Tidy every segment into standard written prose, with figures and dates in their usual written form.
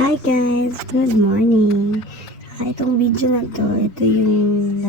Hi guys! Good morning! Itong video na to, ito yung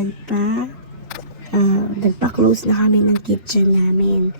nagpa-close na kami ng kitchen namin.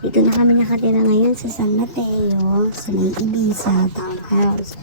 Dito na kami nakatira ngayon sa San Mateo, sa may Ibiza townhouse.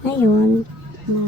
Ngayon,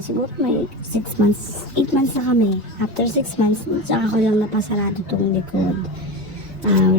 siguro may 6 months, 8 months na kami. After 6 months, tsaka ko lang napasarado tong likod.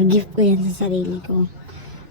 Gift ko yan sa sarili ko.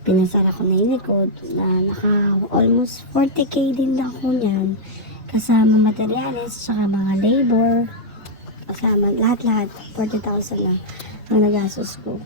Pinasara ko na yung likod na naka almost 40k din na ako niyan, kasama materials tsaka mga labor, kasama lahat 40,000 na ang nagastos ko.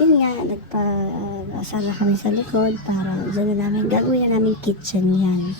Yun nga, nagpasara kami sa likod para dyan na namin gagawin na namin kitchen yan,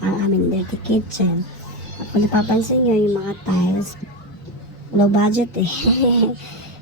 ang aming dirty kitchen. At kung napapansin nyo yung mga tiles, low budget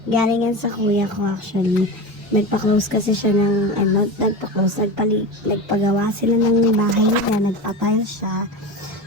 galingan sa kuya ko actually. Nagpa-close kasi siya ng, nagpagawa sila ng bahay nila, nagpa-tile siya.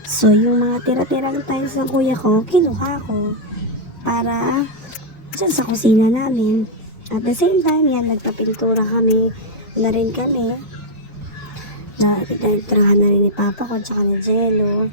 So, yung mga tira-tirang tiles ng kuya ko, kinuha ko para dyan sa kusina namin. At the same time, yan, nagpa-pintura kami na rin kami. Nagtirahan na rin ni Papa ko, tsaka ni Jello.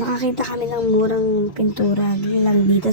Nakakita kami ng murang pintura lang dito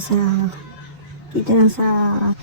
lang sa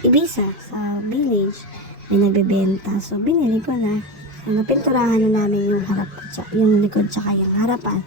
Ibiza, sa village, may nagbebenta. So, binili ko na. Napinturahan na namin yung harap, yung likod, tsaka yung harapan.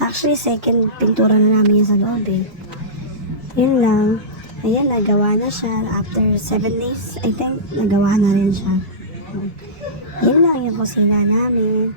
Actually, second pintura na namin yung sa loob Yun lang. Ayan, nagawa na siya. After 7 days, I think, nagawa na rin siya. Yun lang yung kusina namin.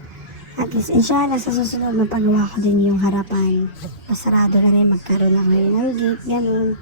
At least, inshallah, sa susunod, mapagawa ko din yung harapan. Pasarado na rin, magkaroon na kayo ng gate, ganun.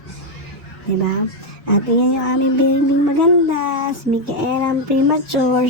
Diba? At yan yung aming binibing maganda, si Micaela ang premature,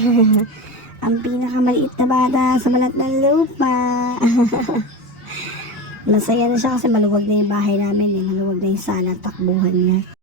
ang pinakamaliit na bata sa balat ng lupa. Masaya na siya kasi maluwag na yung bahay namin maluwag na yung sala, takbuhan niya.